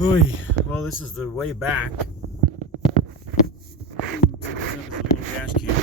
Oy. Well, this is the way back. Dash cam.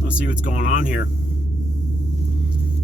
Let's see what's going on here.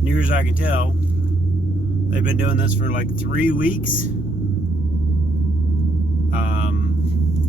Near as I can tell, they've been doing this for like 3 weeks.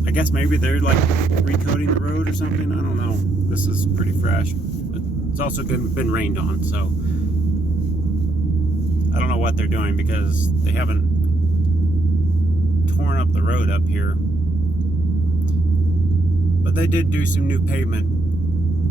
I guess maybe they're like recoating the road or something. I don't know. This is pretty fresh. But it's also been rained on, so I don't know what they're doing because they haven't torn up the road up here. But they did do some new pavement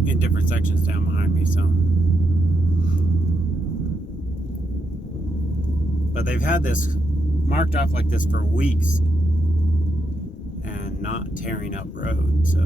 in different sections down behind me, so. But they've had this marked off like this for weeks and not tearing up road, so. I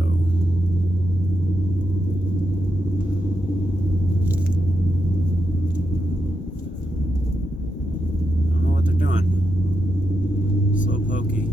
don't know what they're doing. Slow pokey.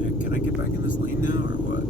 Yeah, can I get back in this lane now or what?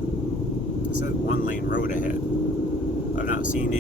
It says 1 lane road ahead. I've not seen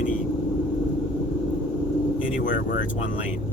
anywhere where it's 1 lane.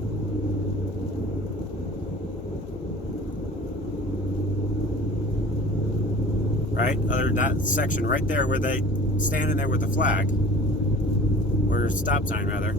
Right? Other than that section right there where they standing there with the flag. Or stop sign rather.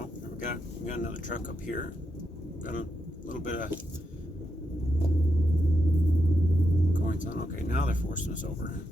Oh, we got another truck up here. Got a little bit of coins on. Okay, now they're forcing us over.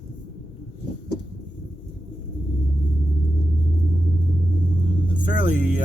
Fairly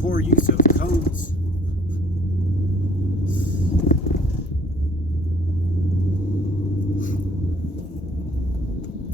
poor use of cones.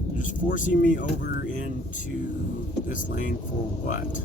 You're just forcing me over into this lane for what?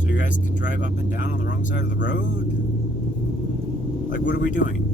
So you guys can drive up and down on the wrong side of the road? Like, what are we doing?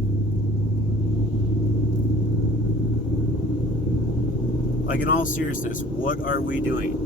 Like, in all seriousness, what are we doing?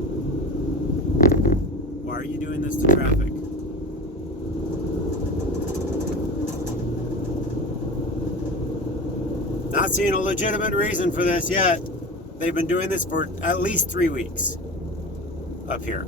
Why are you doing this to traffic? Not seeing a legitimate reason for this yet. They've been doing this for at least 3 weeks up here.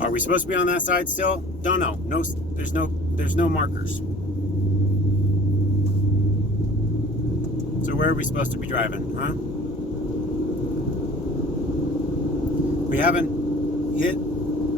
Are we supposed to be on that side still? Don't know. No, there's no markers. So where are we supposed to be driving, huh? We haven't hit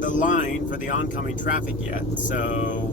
the line for the oncoming traffic yet, so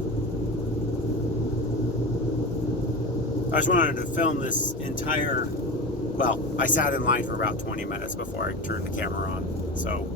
I just wanted to film this entire, well, I sat in line for about 20 minutes before I turned the camera on, so,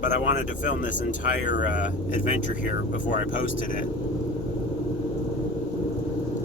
but I wanted to film this entire adventure here before I posted it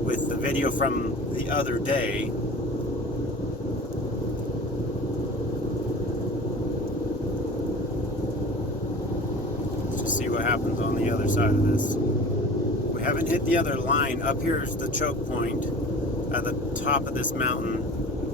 with the video from the other day. See what happens on the other side of this. We haven't hit the other line. Up here is the choke point at the top of this mountain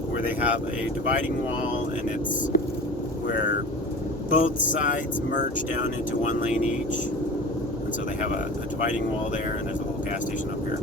where they have a dividing wall, and it's where both sides merge down into 1 lane each. And so they have a dividing wall there, and there's a little gas station up here.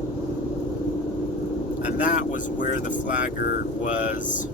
And that was where the flagger was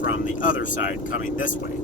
from the other side coming this way.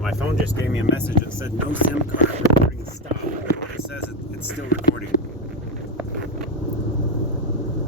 My phone just gave me a message that said no SIM card recording stopped. It says it's still recording.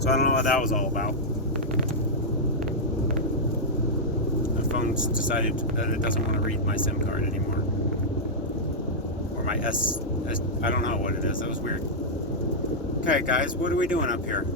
So I don't know what that was all about. The phone's decided that it doesn't want to read my SIM card anymore. Or my I don't know what it is. That was weird. Okay, guys, what are we doing up here?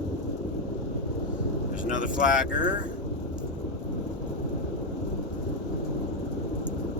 There's another flagger.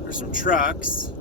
There's some trucks,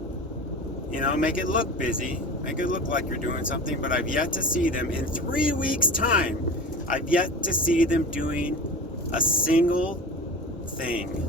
you know, make it look busy, make it look like you're doing something, but I've yet to see them in 3 weeks' time. I've yet to see them doing a single thing.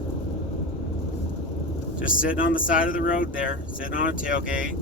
Just sitting on the side of the road there, sitting on a tailgate,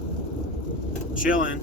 chilling.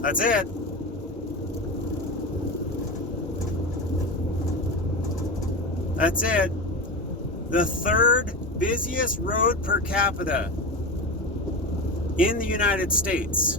That's it. That's it. The third busiest road per capita in the United States.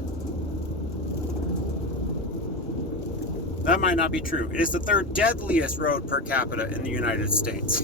That might not be true. It is the third deadliest road per capita in the United States.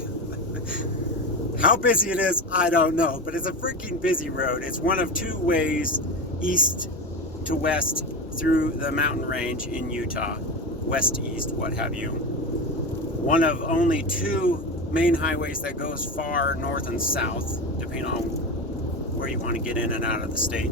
How busy it is, I don't know, but it's a freaking busy road. It's one of two ways east to west through the mountain range in Utah. West, east, what have you. One of only two main highways that goes far north and south, depending on where you want to get in and out of the state.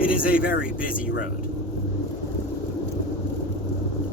It is a very busy road.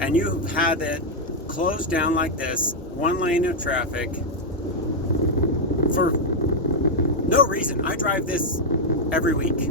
And you've had it closed down like this, one lane of traffic, for no reason. I drive this every week.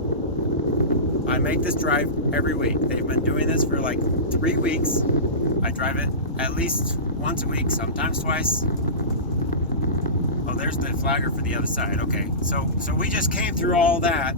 I make this drive every week. They've been doing this for like 3 weeks. I drive it at least once a week, sometimes twice. Oh, there's the flagger for the other side. Okay, so we just came through all that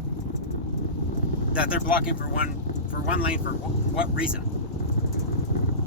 they're blocking for one lane for what reason?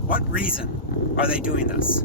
What reason are they doing this?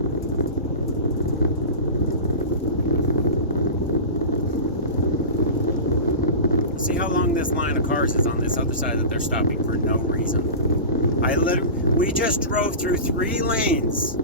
See how long this line of cars is on this other side that they're stopping for no reason. We just drove through 3 lanes.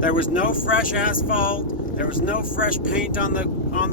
There was no fresh asphalt. There was no fresh paint on the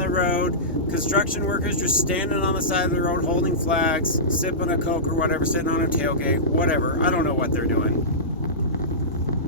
road. Construction workers just standing on the side of the road holding flags, sipping a Coke or whatever, sitting on a tailgate, whatever. I don't know what they're doing.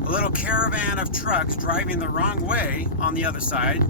A little caravan of trucks driving the wrong way on the other side.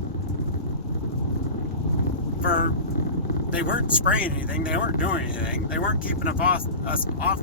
They weren't spraying anything. They weren't doing anything. They weren't keeping us off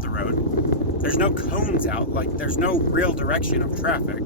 the road. There's no cones out. Like, there's no real direction of traffic.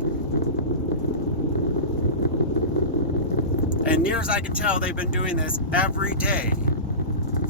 And near as I can tell, they've been doing this every day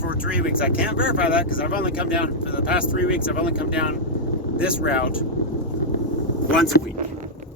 for 3 weeks. I can't verify that because I've only come down, for the past 3 weeks, I've only come down this route once a week.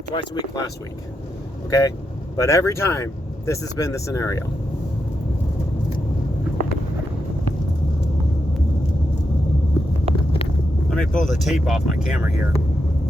Twice a week last week. Okay? But every time, this has been the scenario. Let me pull the tape off my camera here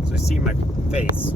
so I see my face.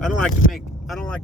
I don't like to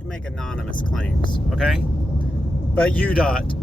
make anonymous claims, okay? But UDOT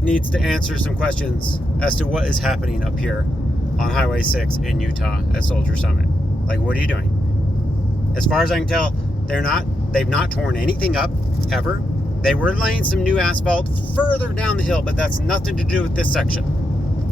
needs to answer some questions as to what is happening up here on Highway 6 in Utah at Soldier Summit. Like, what are you doing? As far as I can tell, they've not torn anything up ever. They were laying some new asphalt further down the hill, but that's nothing to do with this section.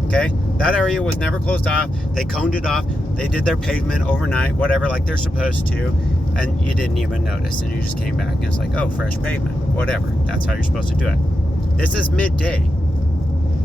Okay? That area was never closed off. They coned it off. They did their pavement overnight, whatever, like they're supposed to, and you didn't even notice, and you just came back and it's like, oh, fresh pavement, whatever. That's how you're supposed to do it. This is midday.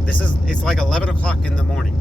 It's like 11 o'clock in the morning.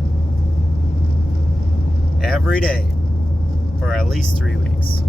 Every day for at least 3 weeks.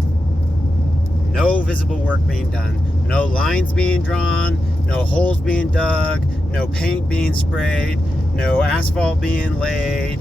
No visible work being done, no lines being drawn, no holes being dug, no paint being sprayed, no asphalt being laid.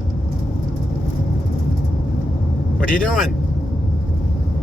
What are you doing?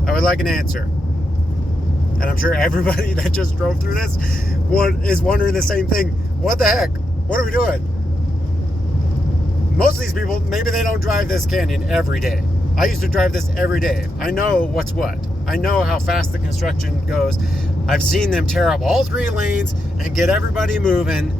I would like an answer. And I'm sure everybody that just drove through this is wondering the same thing. What the heck? What are we doing? Most of these people, maybe they don't drive this canyon every day. I used to drive this every day. I know what's what. I know how fast the construction goes. I've seen them tear up all 3 lanes and get everybody moving.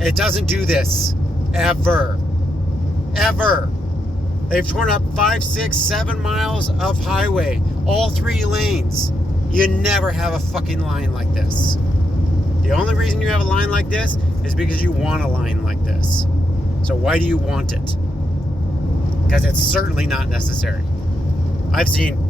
It doesn't do this. Ever. Ever. They've torn up 5, 6, 7 miles of highway. All 3 lanes. You never have a fucking line like this. The only reason you have a line like this is because you want a line like this. So why do you want it? Because it's certainly not necessary. I've seen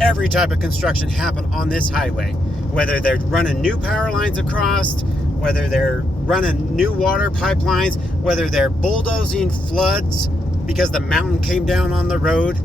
every type of construction happen on this highway, whether they're running new power lines across, whether they're running new water pipelines, whether they're bulldozing floods because the mountain came down on the road,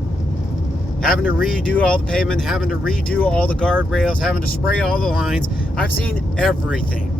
having to redo all the pavement, having to redo all the guardrails, having to spray all the lines. I've seen everything.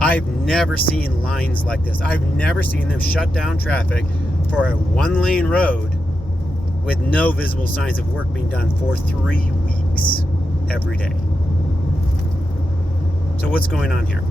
I've never seen lines like this. I've never seen them shut down traffic for a 1-lane road with no visible signs of work being done for 3 weeks every day. So what's going on here?